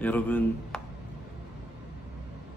여러분,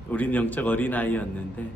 우린 영적 어린아이였는데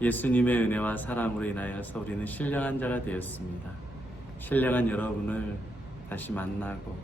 예수님의 은혜와 사랑으로 인하여서 우리는 신령한 자가 되었습니다. 신령한 여러분을 다시 만나고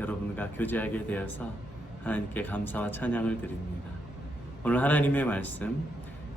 여러분과 교제하게 되어서 하나님께 감사와 찬양을 드립니다. 오늘 하나님의 말씀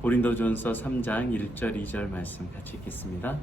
고린도전서 3장 1절 2절 말씀 같이 읽겠습니다.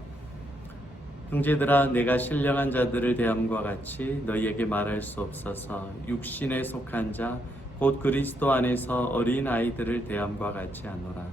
형제들아, 내가 신령한 자들을 대함과 같이 너희에게 말할 수 없어서 육신에 속한 자 곧 그리스도 안에서 어린 아이들을 대함과 같이 하노라.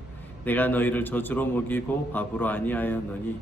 내가 너희를 저주로 먹이고 밥으로 아니하였노니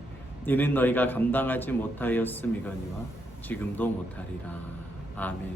이는 너희가 감당하지 못하였음이거니와 지금도 못하리라. 아멘.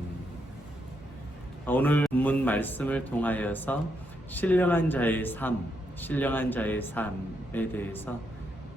오늘 본문 말씀을 통하여서 신령한 자의 삶, 신령한 자의 삶에 대해서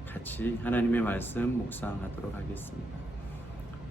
같이 하나님의 말씀 묵상하도록 하겠습니다.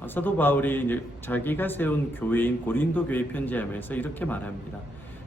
사도 바울이 이제 자기가 세운 교회인 고린도 교회 편지하면서 이렇게 말합니다.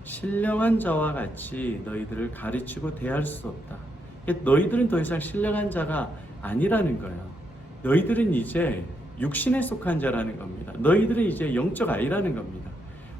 신령한 자와 같이 너희들을 가르치고 대할 수 없다. 너희들은 더 이상 신령한 자가 아니라는 거예요. 너희들은 이제 육신에 속한 자라는 겁니다. 너희들은 이제 영적 아이라는 겁니다.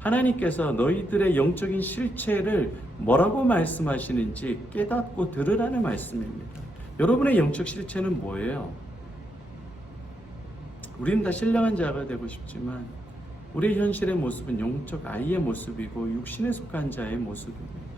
하나님께서 너희들의 영적인 실체를 뭐라고 말씀하시는지 깨닫고 들으라는 말씀입니다. 여러분의 영적 실체는 뭐예요? 우리는 다 신령한 자가 되고 싶지만 우리의 현실의 모습은 영적 아이의 모습이고 육신에 속한 자의 모습입니다.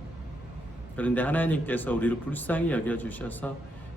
그런데 하나님께서 우리를 불쌍히 여겨주셔서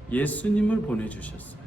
예수님을 보내주셨어요.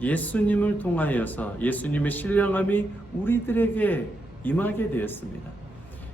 예수님을 통하여서 예수님의 신령함이 우리들에게 임하게 되었습니다.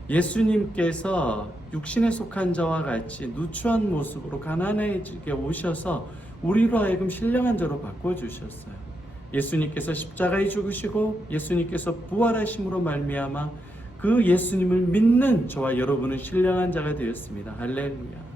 예수님께서 육신에 속한 자와 같이 누추한 모습으로 가난해지게 오셔서 우리로 하여금 신령한 자로 바꿔주셨어요. 예수님께서 십자가에 죽으시고 예수님께서 부활하심으로 말미암아 그 예수님을 믿는 저와 여러분은 신령한 자가 되었습니다. 할렐루야.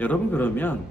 여러분, 그러면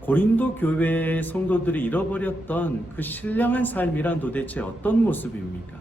고린도 교회의 성도들이 잃어버렸던 그 신령한 삶이란 도대체 어떤 모습입니까?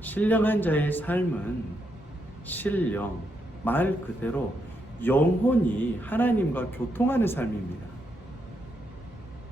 신령한 자의 삶은 신령, 말 그대로 영혼이 하나님과 교통하는 삶입니다.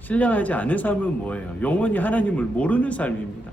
신령하지 않은 삶은 뭐예요? 영혼이 하나님을 모르는 삶입니다.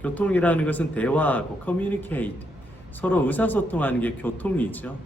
교통이라는 것은 대화하고 communicate, 서로 의사소통하는 게 교통이죠.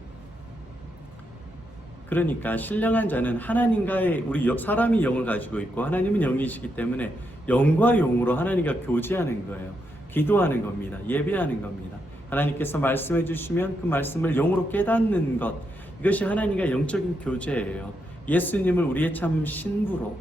그러니까 신령한 자는 하나님과의, 우리 사람이 영을 가지고 있고 하나님은 영이시기 때문에 영과 영으로 하나님과 교제하는 거예요. 기도하는 겁니다. 예배하는 겁니다. 하나님께서 말씀해 주시면 그 말씀을 영으로 깨닫는 것, 이것이 하나님과 영적인 교제예요. 예수님을 우리의 참 신부로,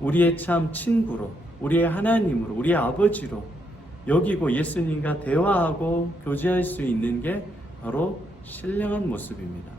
우리의 참 친구로, 우리의 하나님으로, 우리의 아버지로 여기고 예수님과 대화하고 교제할 수 있는 게 바로 신령한 모습입니다.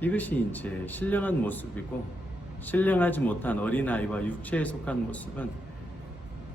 이것이 이제 신령한 모습이고, 신령하지 못한 어린아이와 육체에 속한 모습은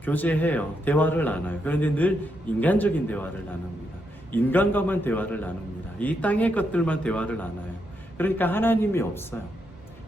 교제해요. 대화를 나눠요. 그런데 늘 인간적인 대화를 나눕니다. 인간과만 대화를 나눕니다. 이 땅의 것들만 대화를 나눠요. 그러니까 하나님이 없어요.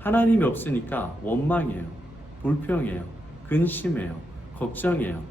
하나님이 없으니까 원망해요. 불평해요. 근심해요. 걱정해요.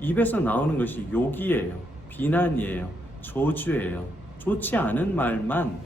입에서 나오는 것이 욕이에요. 비난이에요. 저주예요. 좋지 않은 말만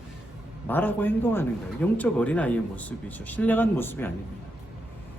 말하고 행동하는 거예요. 영적 어린아이의 모습이죠. 신령한 모습이 아닙니다.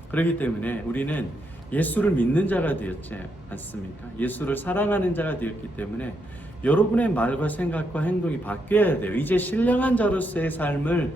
그렇기 때문에 우리는 예수를 믿는 자가 되었지 않습니까? 예수를 사랑하는 자가 되었기 때문에 여러분의 말과 생각과 행동이 바뀌어야 돼요. 이제 신령한 자로서의 삶을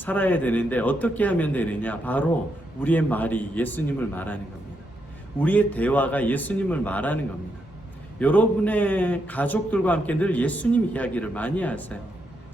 살아야 되는데 어떻게 하면 되느냐? 바로 우리의 말이 예수님을 말하는 겁니다. 우리의 대화가 예수님을 말하는 겁니다. 여러분의 가족들과 함께 늘 예수님 이야기를 많이 하세요.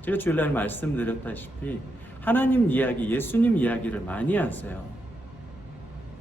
제가 주일날 말씀드렸다시피 하나님 이야기, 예수님 이야기를 많이 하세요.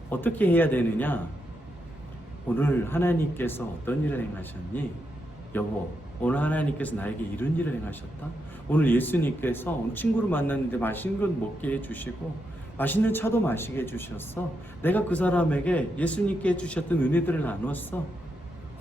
어떻게 해야 되느냐? 오늘 하나님께서 어떤 일을 행하셨니? 여보, 오늘 하나님께서 나에게 이런 일을 행하셨다? 오늘 예수님께서 친구를 만났는데 맛있는 것 먹게 해주시고 맛있는 차도 마시게 해주셨어. 내가 그 사람에게 예수님께 해주셨던 은혜들을 나눴어.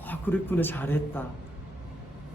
아, 그랬구나, 잘했다.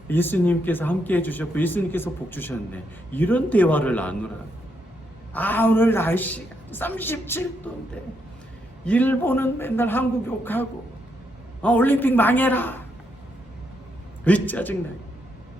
예수님께서 함께 해주셨고 예수님께서 복 주셨네. 이런 대화를 나누라. 아, 오늘 날씨가 37도인데 일본은 맨날 한국 욕하고 올림픽 망해라. 으이, 짜증나.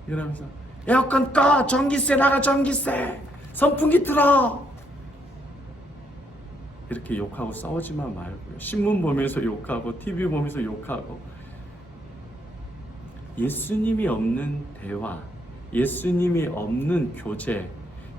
이러면서 에어컨 꺼, 전기세 나가, 전기세, 선풍기 틀어. 이렇게 욕하고 싸우지만 말고요. 신문 보면서 욕하고 TV 보면서 욕하고 예수님이 없는 대화, 예수님이 없는 교제,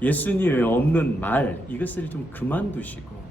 예수님이 없는 말, 이것을 좀 그만두시고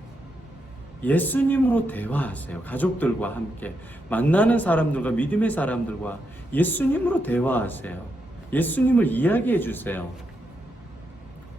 예수님으로 대화하세요. 가족들과 함께 만나는 사람들과 믿음의 사람들과 예수님으로 대화하세요. 예수님을 이야기해 주세요.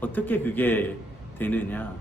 어떻게 그게 되느냐?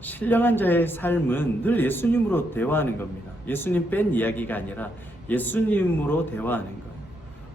신령한 자의 삶은 늘 예수님으로 대화하는 겁니다. 예수님 뺀 이야기가 아니라 예수님으로 대화하는 거예요.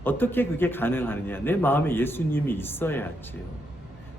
어떻게 그게 가능하느냐? 내 마음에 예수님이 있어야지요.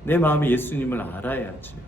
내 마음에 예수님을 알아야지요.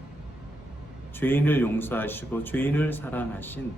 죄인을 용서하시고 죄인을 사랑하신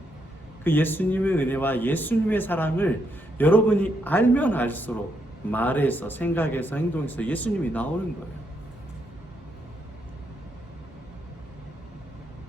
그 예수님의 은혜와 예수님의 사랑을 여러분이 알면 알수록 말에서, 생각에서, 행동에서 예수님이 나오는 거예요.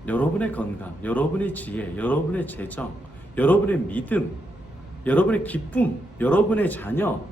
여러분의 건강, 여러분의 지혜, 여러분의 재정, 여러분의 믿음, 여러분의 기쁨, 여러분의 자녀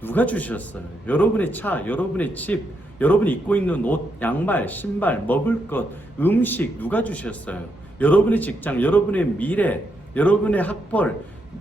누가 주셨어요? 여러분의 차, 여러분의 집, 여러분이 입고 있는 옷, 양말, 신발, 먹을 것, 음식 누가 주셨어요? 여러분의 직장, 여러분의 미래, 여러분의 학벌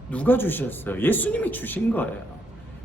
누가 주셨어요? 예수님이 주신 거예요.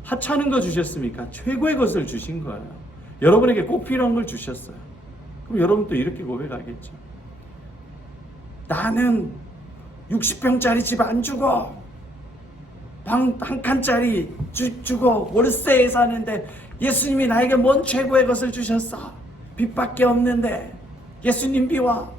하찮은 거 주셨습니까? 최고의 것을 주신 거예요. 여러분에게 꼭 필요한 걸 주셨어요. 그럼 여러분 또 이렇게 고백하겠죠. 나는 60평짜리 집 안 주고 방 한 칸짜리 주고 월세에 사는데 예수님이 나에게 뭔 최고의 것을 주셨어? 빚밖에 없는데 예수님 비와.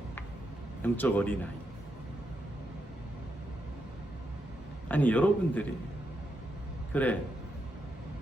영적 어린아이. 아니 여러분들이 그래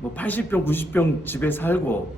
뭐 80평 90평 집에 살고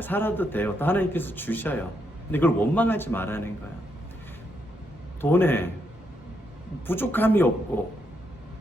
살아도 돼요. 또 하나님께서 주셔요. 근데 그걸 원망하지 말라는 거야. 돈에 부족함이 없고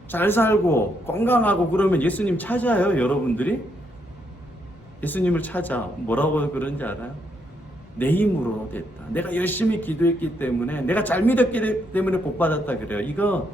잘 살고 건강하고 그러면 예수님 찾아요. 여러분들이 예수님을 찾아. 뭐라고 그런지 알아요? 내 힘으로 됐다. 내가 열심히 기도했기 때문에, 내가 잘 믿었기 때문에 복 받았다 그래요. 이거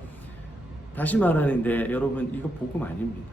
다시 말하는데 여러분 이거 복음 아닙니다.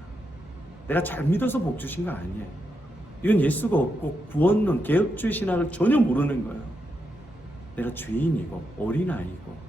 내가 잘 믿어서 복 주신 거 아니에요. 이건 예수가 없고 구원론, 개혁주의 신학을 전혀 모르는 거예요. 내가 죄인이고 어린아이고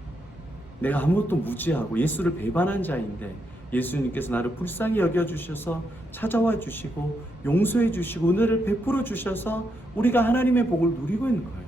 내가 아무것도 무지하고 예수를 배반한 자인데 예수님께서 나를 불쌍히 여겨주셔서 찾아와 주시고 용서해 주시고 은혜를 베풀어 주셔서 우리가 하나님의 복을 누리고 있는 거예요.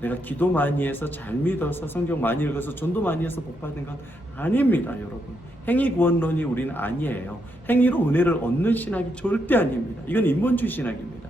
내가 기도 많이 해서 잘 믿어서 성경 많이 읽어서 전도 많이 해서 복 받은 건 아닙니다. 여러분 행위 구원론이 우리는 아니에요. 행위로 은혜를 얻는 신학이 절대 아닙니다. 이건 인본주의 신학입니다.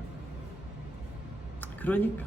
그러니까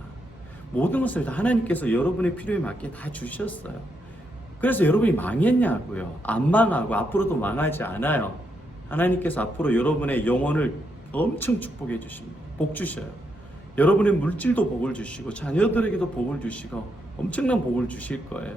모든 것을 다 하나님께서 여러분의 필요에 맞게 다 주셨어요. 그래서 여러분이 망했냐고요. 안 망하고 앞으로도 망하지 않아요. 하나님께서 앞으로 여러분의 영혼을 엄청 축복해 주십니다. 복 주셔요. 여러분의 물질도 복을 주시고 자녀들에게도 복을 주시고 엄청난 복을 주실 거예요.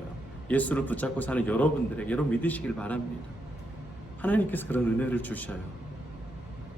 예수를 붙잡고 사는 여러분들에게 여러분 믿으시길 바랍니다. 하나님께서 그런 은혜를 주셔요.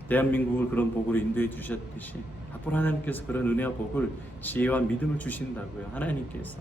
대한민국을 그런 복으로 인도해 주셨듯이 앞으로 하나님께서 그런 은혜와 복을 지혜와 믿음을 주신다고요. 하나님께서.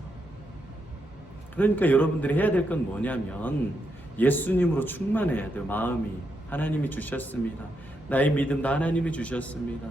그러니까 여러분들이 해야 될 건 뭐냐면 예수님으로 충만해야 돼요. 마음이. 하나님이 주셨습니다. 나의 믿음 다 하나님이 주셨습니다.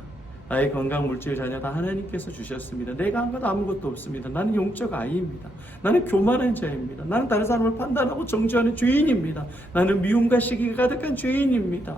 나의 건강, 물질, 자녀 다 하나님께서 주셨습니다. 내가 한 것 아무것도 없습니다. 나는 영적 아이입니다. 나는 교만한 자입니다. 나는 다른 사람을 판단하고 정죄하는 죄인입니다. 나는 미움과 시기가 가득한 죄인입니다.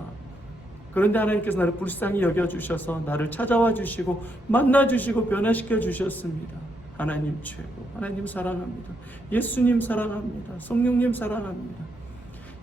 그런데 하나님께서 나를 불쌍히 여겨주셔서 나를 찾아와 주시고 만나 주시고 변화시켜 주셨습니다. 하나님 최고. 하나님 사랑합니다. 예수님 사랑합니다. 성령님 사랑합니다.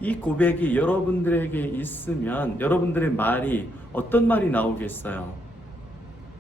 이 고백이 여러분들에게 있으면 여러분들의 말이 어떤 말이 나오겠어요?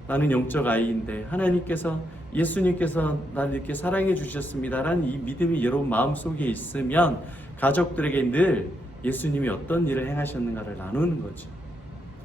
나는 영적 아이인데 하나님께서 예수님께서 나를 이렇게 사랑해 주셨습니다 라는 이 믿음이 여러분 마음속에 있으면 가족들에게 늘 예수님이 어떤 일을 행하셨는가를 나누는 거죠.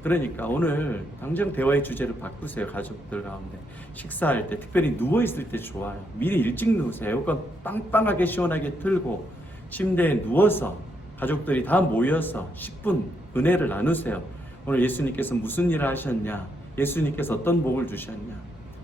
그러니까 오늘 당장 대화의 주제를 바꾸세요. 가족들 가운데 식사할 때 특별히 누워있을 때 좋아요. 미리 일찍 누우세요. 에어컨 빵빵하게 시원하게 틀고 침대에 누워서 가족들이 다 모여서 10분 은혜를 나누세요. 오늘 예수님께서 무슨 일을 하셨냐, 예수님께서 어떤 복을 주셨냐,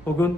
혹은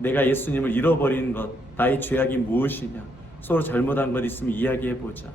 내가 예수님을 잃어버린 것, 나의 죄악이 무엇이냐, 서로 잘못한 것 있으면 이야기해보자.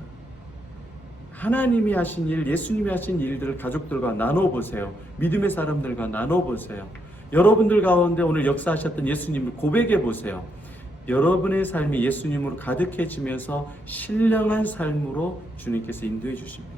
하나님이 하신 일, 예수님이 하신 일들을 가족들과 나눠보세요. 믿음의 사람들과 나눠보세요. 여러분들 가운데 오늘 역사하셨던 예수님을 고백해보세요. 여러분의 삶이 예수님으로 가득해지면서 신령한 삶으로 주님께서 인도해 주십니다.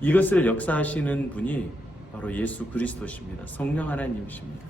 이것을 역사하시는 분이 바로 예수 그리스도십니다. 성령 하나님이십니다.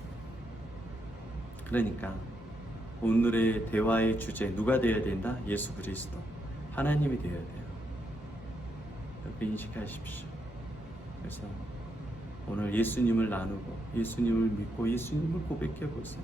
그러니까 오늘의 대화의 주제 누가 되어야 된다? 예수 그리스도 하나님이 되어야 돼요. 이렇게 인식하십시오. 그래서 오늘 예수님을 나누고 예수님을 믿고 예수님을 고백해 보세요.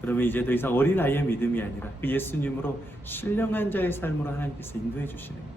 그러면 이제 더 이상 어린아이의 믿음이 아니라 그 예수님으로 신령한 자의 삶으로 하나님께서 인도해 주시는 거예요.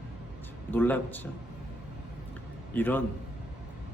놀랍죠? 이런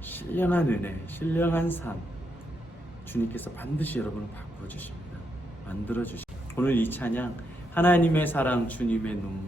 신령한 은혜, 신령한 삶 주님께서 반드시 여러분을 바꿔주십니다. 만들어주십니다. 오늘 이 찬양 하나님의 사랑 주님의 눈물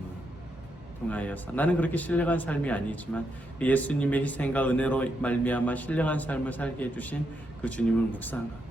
통하여서 나는 그렇게 신령한 삶이 아니지만 예수님의 희생과 은혜로 말미암아 신령한 삶을 살게 해주신 그 주님을 묵상하고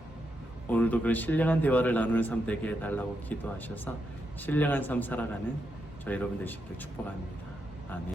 오늘도 그런 신령한 대화를 나누는 삶 되게 해달라고 기도하셔서 신령한 삶 살아가는 저 여러분 되시길 축복합니다. 아멘.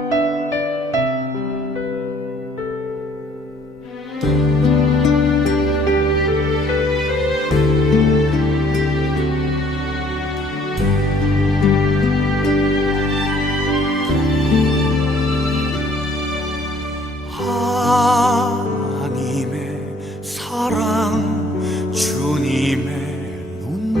하나님의 사랑 주님의 눈물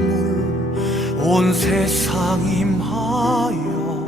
온 세상 임하여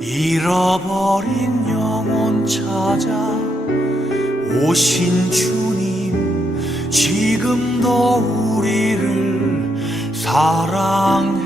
잃어버린 영혼 찾아 오신 주님 지금도 우리를 사랑해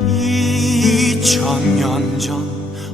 2000년 전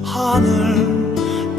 하늘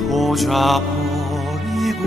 보좌 버리고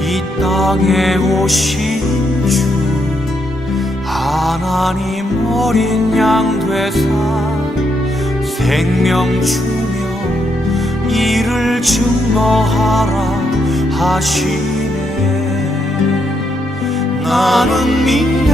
이 땅에 오신 주 하나님 어린 양 되사 생명 주며 이를 증거하라 하시네. 나는 믿네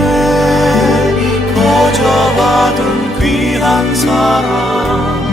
거저 받은 귀한 사랑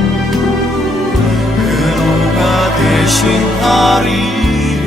그노가 대신하리요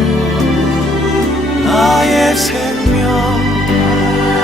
나의 생명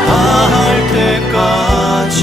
다할 때까지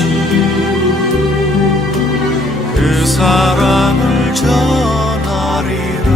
그 사랑을 전하리라.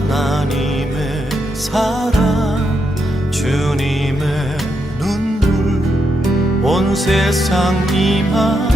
하나님의 사랑 주님의 눈물 온 세상 임하여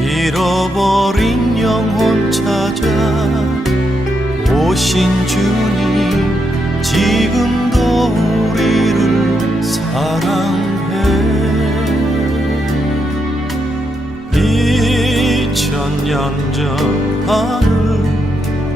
잃어버린 영혼 찾아 오신 주님 지금도 우리를 사랑해 2000년 전 하늘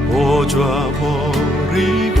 보좌 버리고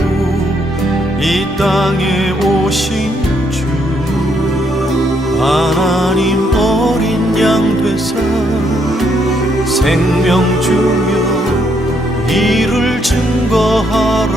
이 땅에 오신 주 하나님 어린 양 되사 생명 주며 이를 증거하라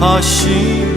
하시네.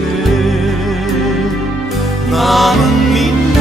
나는 믿네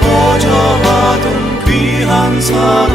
거저 받은 귀한 사랑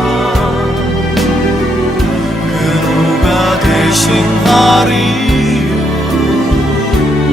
그누가 대신하리요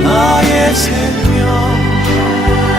나의 생명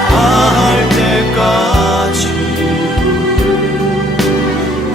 다할 때까지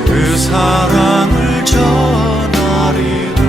그 사랑을 전하리라.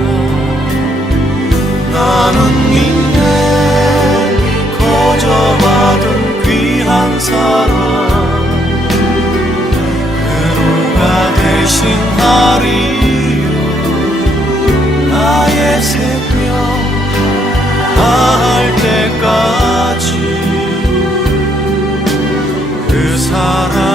나는 믿네 거저 받은 귀한 사랑 그누가 대신하리요 나의 생명